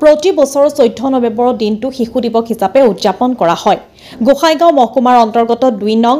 প্ৰতি বছৰ 14 নৱেম্বৰৰ দিনটো শিশু দিৱস হিচাপে উদযাপন কৰা হয়। গোসাইগাঁও মহকুমাৰ অন্তৰ্গত 2 নং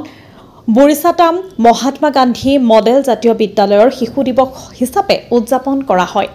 বুৰিছাটাম মহাত্মা গান্ধী মডেল জাতীয় বিদ্যালয়ৰ শিশু দিৱস হিচাপে উদযাপন কৰা হয়।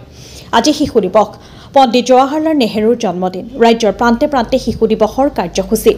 আজি শিশু দিৱস পণ্ডিত জৱাহৰলাল নেহৰুৰ জন্মদিন। ৰাজ্যৰ প্ৰান্তে প্ৰান্তে শিশু দিৱসৰ কাৰ্যসূচী।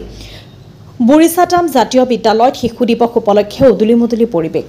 বুৰিছাটাম জাতীয় বিদ্যালয়ত শিশু দিৱস উপলক্ষে উদুলি-মুদুলি পৰিৱেশ।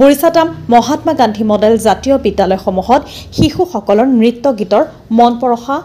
বুৰিছাটাম মহাত্মা গান্ধী মডেল জাতীয় বিদ্যালয়সমূহত শিশুসকলৰ নৃত্য গীতৰ মন পৰশা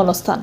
অনুষ্ঠান।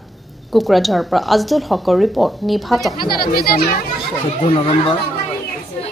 কুকুৰাঝাৰৰ পৰা আজিজুল হকৰ ৰিপৰ্ট নিভাত।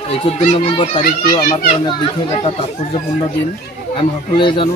14 নৱেম্বৰ তাৰিখটো আমাৰ কাৰণে বিশেষ এটা তাৎপৰ্যপূৰ্ণ দিন। আমি সকলোৱে জানো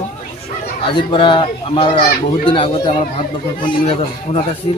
আজিৰ পৰা আমাৰ বহুত দিন আগতে আমাৰ ভাৰতবৰ্ষখন ইংৰাজৰ শাসনত আছিল।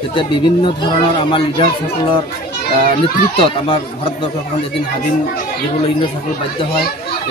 তেতিয়া বিভিন্ন ধৰণৰ আমাৰ লিডাৰসকলৰ নেতৃত্বত আমাৰ ভাৰতবৰ্ষখন এদিন স্বাধীন দিবলৈ ইংৰাজসকল বাধ্য হয়।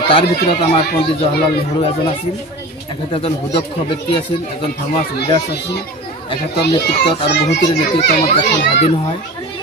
তাৰ ভিতৰত আমাৰ পণ্ডিত জৱাহৰলাল নেহৰু এজন আছিল। এখেত এজন সুদক্ষ ব্যক্তি আছিল, এজন ফেমাছ লিডাৰ্ছ আছিল। এখেতৰ নেতৃত্বত আৰু বহুতৰে নেতৃত্বত আমাৰ দেশখন স্বাধীন হয়।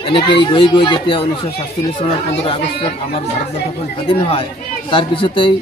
এনেকৈ গৈ গৈ যেতিয়া 1947 চনৰ 15 আগষ্টত আমাৰ ভাৰতবৰ্ষখন স্বাধীন হয়, তাৰ পিছতেই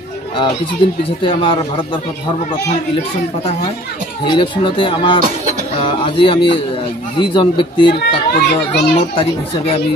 কিছুদিন পিছতে আমাৰ ভাৰতবৰ্ষত সৰ্বপ্ৰথম ইলেকশ্যন পতা হয়। সেই ইলেকশ্যনতে আমাৰ আজি আমি যিজন ব্যক্তিৰ তাৎপৰ্য জন্মৰ তাৰিখ হিচাপে আমি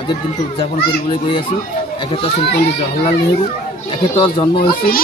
আজিৰ দিনটো উদযাপন কৰিবলৈ গৈ আছোঁ, এখেত আছিল পণ্ডিত জৱাহৰলাল নেহৰু। এখেতৰ জন্ম হৈছিল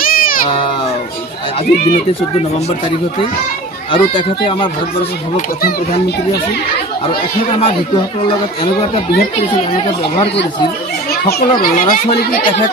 আজিৰ দিনতে 14 নৱেম্বৰ তাৰিখতে। আৰু তেখেতে আমাৰ ভাৰতবৰ্ষৰ সৰ্বপ্ৰথম প্ৰধানমন্ত্ৰী আছিল। আৰু এখেত আমাৰ শিশুসকলৰ লগত এনেকুৱা এটা বিহেভ কৰিছিল, এনেকুৱা ব্যৱহাৰ কৰিছিল, সকলো ল'ৰা ছোৱালীকে তেখেত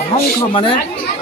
অসংখ্য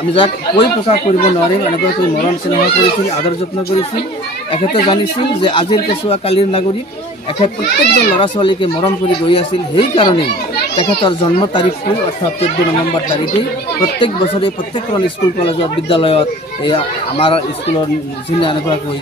আমি যাক কৈ প্ৰকাশ কৰিব নোৱাৰিম এনেকুৱাকৈ মৰম স্নেহ কৰিছিল, আদৰ যত্ন কৰিছিল। এখেতে জানিছিল যে আজিৰ কেঁচুৱা কালিৰ নাগৰিক। এখেত প্ৰত্যেকজন ল'ৰা ছোৱালীকে মৰম কৰি গৈ আছিল। সেইকাৰণেই তেখেতৰ জন্ম তাৰিখটো অৰ্থাৎ 14 নৱেম্বৰ তাৰিখেই প্ৰত্যেক বছৰে প্ৰত্যেকখন স্কুল কলেজত বিদ্যালয়ত আমাৰ স্কুলৰ নিচিনা এনেকুৱাকৈ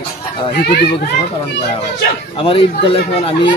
শিশু দিৱস হিচাপে পালন কৰা হয়। আমাৰ এই বিদ্যালয়খন আমি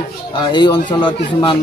এই অঞ্চলৰ কিছুমান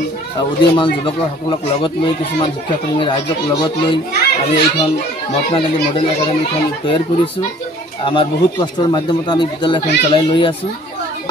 উদীয়মান যুৱকসকলক লগত লৈ, কিছুমান শিক্ষাকৰ্মী ৰাইজক লগত লৈ আমি এইখন মহাত্মা গান্ধী মডেল একাডেমীখন তৈয়াৰ কৰিছোঁ। আমাৰ বহুত কষ্টৰ মাধ্যমত আমি বিদ্যালয়খন চলাই লৈ আছোঁ।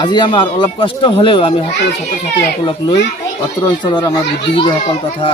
আজি আমাৰ অলপ কষ্ট হ'লেও আমি সকলো ছাত্ৰ ছাত্ৰীসকলক লৈ অত্ৰ অঞ্চলৰ আমাৰ বুদ্ধিজীৱীসকল তথা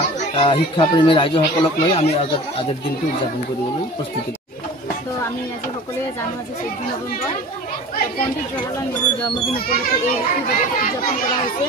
শিক্ষাপ্ৰেমী ৰাইজসকলক লৈ আমি আজিৰ দিনটো উদযাপন কৰিবলৈ প্ৰস্তুতি। তো আমি আজি সকলোৱে জানো আজি 14 নৱেম্বৰ পণ্ডিত জৱাহৰলাল নেহৰুৰ জন্মদিন উপলক্ষে এই উদযাপন কৰা হৈছে।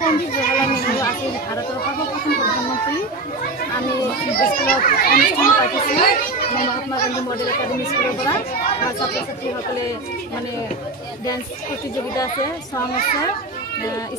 পণ্ডিত জৱাহৰলাল নেহৰু আছিল ভাৰতৰ সৰ্বপ্ৰথম প্ৰধানমন্ত্ৰী। আমি স্কুলত অনুষ্ঠান পাতিছোঁ মহাত্মা গান্ধী মডেল একাডেমী স্কুলৰ পৰা। ছাত্ৰ ছাত্ৰীসকলে ডেন্স প্ৰতিযোগিতা আছে, চং আছে,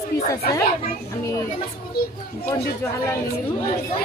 স্পীচ আছে। আমি পণ্ডিত জৱাহৰলাল নেহৰু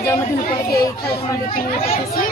জন্মদিন উপলক্ষে এই খেল-ধেমালিখিনি পাতিছোঁ।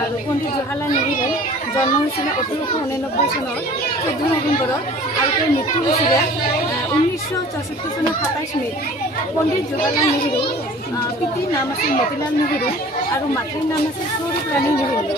আৰু পণ্ডিত জৱাহৰলাল নেহৰু জন্ম হৈছিলে 1889 চনৰ 14 নৱেম্বৰত আৰু তেওঁৰ মৃত্যু হৈছিলে 1964 চনৰ 27 মে'ত। পণ্ডিত জৱাহৰলাল নেহৰু পিতৃৰ নাম আছিল মতিলাল নেহৰু আৰু মাতৃৰ নাম আছিল স্বৰূপ ৰাণী নেহৰু।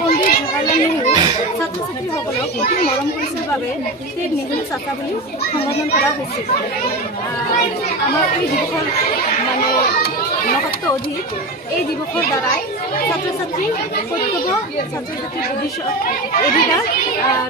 পণ্ডিত জৱাহৰলাল নেহৰু ছাত্ৰ ছাত্ৰীসকলক অতি মৰম কৰিছিল বাবে তেওঁক নেহৰু চাচা বুলি সম্বোধন কৰা হৈছিল। আমাৰ এই দিৱসৰ মহত্ব অধিক। এই দিৱসৰ দ্বাৰাই ছাত্ৰ ছাত্ৰীৰ কৰ্তব্য, ছাত্ৰ ছাত্ৰীৰ অধিকাৰ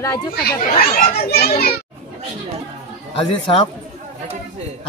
ৰাজ্যক সজাগ কৰা হয়। আজি চাওক,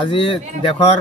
আজি দেশৰ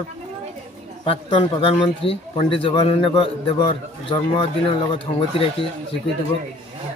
প্ৰাক্তন প্ৰধানমন্ত্ৰী পণ্ডিত জৱাহৰলাল দেৱৰ জন্মদিনৰ লগত সংগতি ৰাখি শিশু দিৱস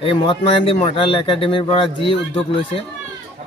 এই মহাত্মা গান্ধী মডেল একাডেমীৰ পৰা যি উদ্যোগ লৈছে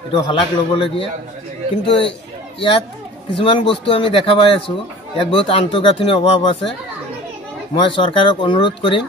এইটো শলাগ ল'বলগীয়া। কিন্তু ইয়াত কিছুমান বস্তু আমি দেখা পাই আছোঁ, ইয়াত বহুত আন্তঃগাঁথনিৰ অভাৱ আছে। মই চৰকাৰক অনুৰোধ কৰিম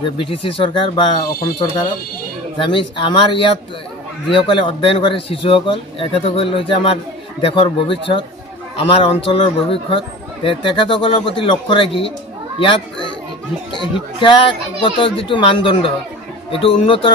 যে BTC চৰকাৰ বা অসম চৰকাৰক যে আমাৰ ইয়াত যিসকলে অধ্যয়ন কৰে শিশুসকল, এখেতসকল হৈছে আমাৰ দেশৰ ভৱিষ্যত, আমাৰ অঞ্চলৰ ভৱিষ্যত। তেখেতসকলৰ প্ৰতি লক্ষ্য ৰাখি ইয়াত শিক্ষাগত যিটো মানদণ্ড এইটো উন্নতৰ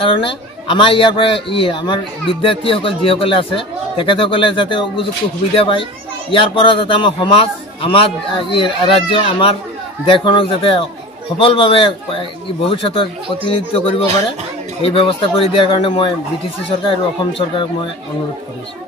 কাৰণে আমাৰ ইয়াৰ পৰা আমাৰ বিদ্যাৰ্থীসকল যিসকলে আছে তেখেতসকলে যাতে উপযুক্ত সুবিধা পায়, ইয়াৰ পৰা যাতে আমাৰ সমাজ, আমাৰ ৰাজ্য, আমাৰ দেশখনক যাতে সফলভাৱে ভৱিষ্যতত প্ৰতিনিধিত্ব কৰিব পাৰে, এই ব্যৱস্থা কৰি দিয়াৰ কাৰণে মই BTC চৰকাৰ আৰু অসম চৰকাৰক মই অনুৰোধ কৰিছোঁ।